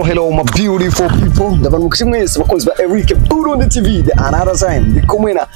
Hello my beautiful people, ndabona mwese bakunzi ba Eric Burundi TV the another time ndikumwe na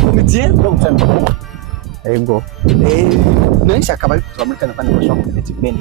comedian Dr. Ego nesha kabari kutamurikana kandi bashaka community band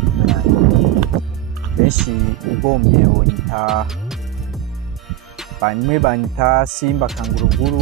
benshi ugomye wita bamwe banyita Simba Kanguruguru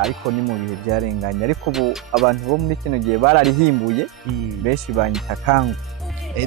ariko ni mu bihe byarenganye ariko ubu abantu bo muri kino gihe bararihimbuye benshi banyita Kangu.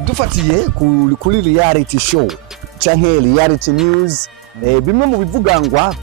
Dufatiye kuri reality show canke reality news bimwe mu bivugangwa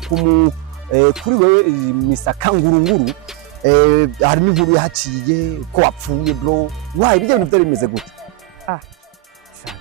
kuri wewe Mr. Kangurunguru hari n'inkuru yahaciye ko wapfuye bro wayi bijye n'ivyo bimeze gute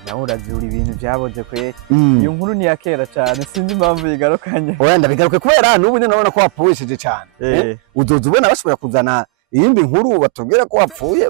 naho uravyura ibintu byaboze kwe iyo nkuru ni yakera cyane sinzi impamvu yigarukanye wenda bigaruke kubera n'ubu nyine nabona ko wapfushije cyane uzoza ubona bashobora kuzana iyindi nkuru batubwira ko wapfuye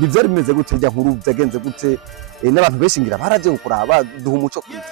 bivyo bimeze gute ijya nkuru byagenze gute n'abantu benshi ngira baraje gukuraba duha umuco kwiza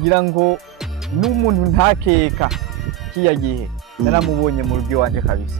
ngira ngo n'umuntu ntakeka kiya gihe naramubonye mu rugo wanje kabisa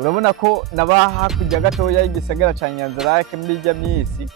urabona ko nabaha kujya gatoya igisagara ca Nyanzarake muri ijya misi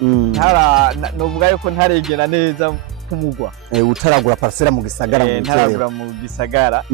novuga yuko ntaregera neza kumugwa utaragura parcela mu gisagara mu ntaragura mu gisagara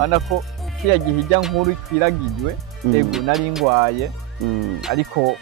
ana ko kiya gihe ijya nkuru ikwiragijwe ego nari ngwaye ariko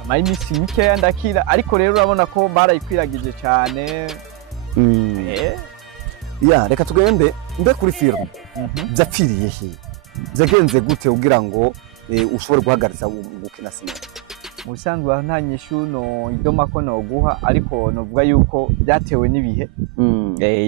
nyuma y'imisi mikeya ndakira ariko rero urabona ko barayikwiragije cyane reka tugende mbe kuri film byapfiriye he byagenze gute ugira ngo ushobore guhagaritsa gukina sinema mu bisanzwe nta nyishu no idoma ko no guha ariko novuga yuko byatewe n'ibihe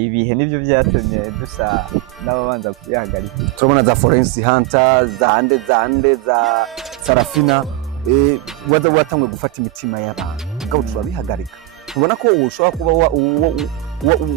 ibihe nivyo byatumye dusa n'ababanza kuyahagarika turabona za Forensic Hunter za Sarafina waza watangwe gufata imitima y'abantu ubwo turabihagarika tubona ko ushobora kuba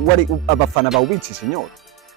wari abafana bawubicisha inyota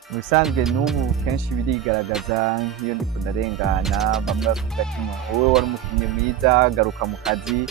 mu bisanzwe n'ubu kenshi birigaragaza nk'iyo ndi kunarengana bamwe bavuga ati wowe wari umukinnyi mwiza garuka mu kazi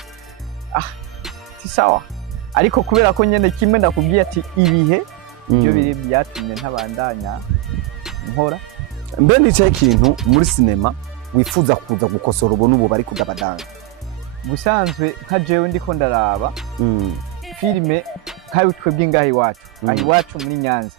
si sawa ariko kubera ko nyene kimwe ndakubwiye ati ibihe ibyo biri byatumye ntabandanya nkora mbe nicaye ikintu muri sinema wifuza kuza gukosora ubu n'ubu bari kugabadanga mu bisanzwe nka jewe ndiko ndaraba filime nkayo twebwe ngaho iwacu muri Nyanza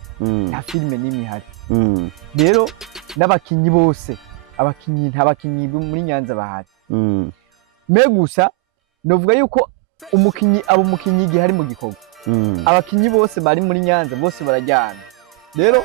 nta filime n'imwe ihari rero n'abakinyi bose abakinyi muri Nyanza bahari me gusa novuga yuko umukinyi igihe ari mu gikorwa abakinyi bose bari muri Nyanza bose barajyana rero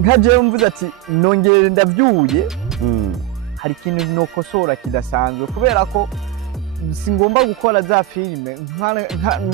nka jewe mvuze ati nongere ndavyuye hari ikintu nokosora kidasanzwe kubera ko singomba gukora za filime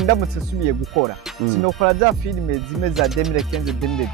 ndamutse subiye gukora sinokora za filime zime za 2015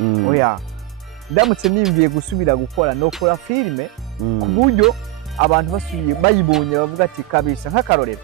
2018 oya ndamutse nimviye gusubira gukora nokora filime ku buryo abantu basubiye bayibonye bavuga ati kabisa nk'akarorero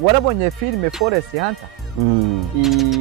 warabonye filime Forest Hunter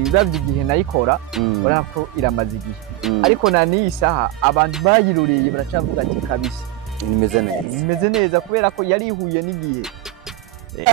iravye igihe nayikora urako iramaze igihe ariko na niyi saha abantu bayiroreye baracavuga ati kabisa nimeze neza kubera ko yari ihuye n'igihe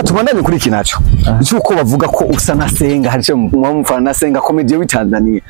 tubandanye kuri iki naco cyuko bavuga ko usa na Senga hari cyo mufana na Senga comedy w'Tanzania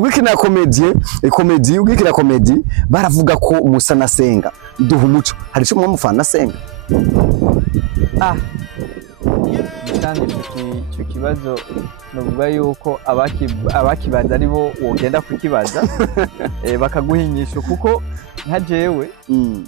wikina comedy wikina comedy baravuga ko musa na Senga duha umuco hari cyo mufana na Senga cyane cyo kibazo novuga yuko abakibaza aribo wogenda kukibaza bakaguhinyisha kuko nka jewe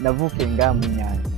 navuke nga mu Nyanza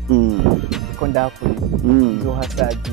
ko ndakuri nzohasaje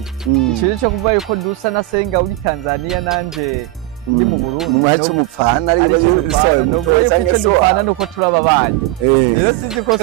ikintu cyo kuvuga yuko dusa na Senga uri Tanzania nanje ndi mu Burundi mu macho mupfana ari icyo dupfana nuko turababanye rero sinzi ko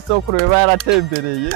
sokuru we baratembereye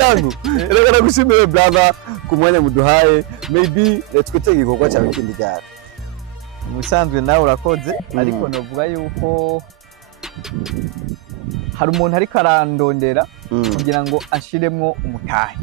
Kangu rero gushimira brother ku mwanya muduhaye maybe twitege igikorwa cyawe kindi ryari mu bisanzwe nawe urakoze ariko novuga yuko hari umuntu ariko arandondera kugira ngo ashiremwo umutahe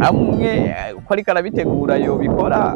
hamwe uko ariko arabitegura yo bikora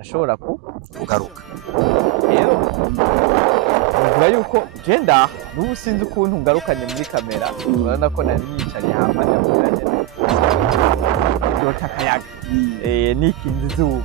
ashobora kugaruka rero uvuga yuko genda n'ubu sinzi ukuntu ngarukanye muri kamera urabona ko nari yicariye hamwe ndavuganye yota kayaga nikinze izuba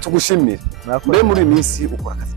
tugushimire mbe muri minsi ukora akazi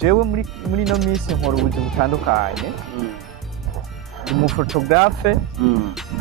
jewe muri no minsi nkora ubuzi butandukanye ndi umufotografe,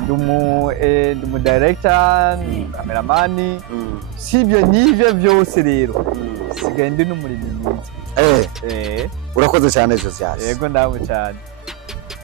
ndi umu director, cameraman. Si ibyo n'ivyo byose rero sigaye ndi n'umurimyi mwiza. Urakoze cyane Josias. Yego ndamu cyane.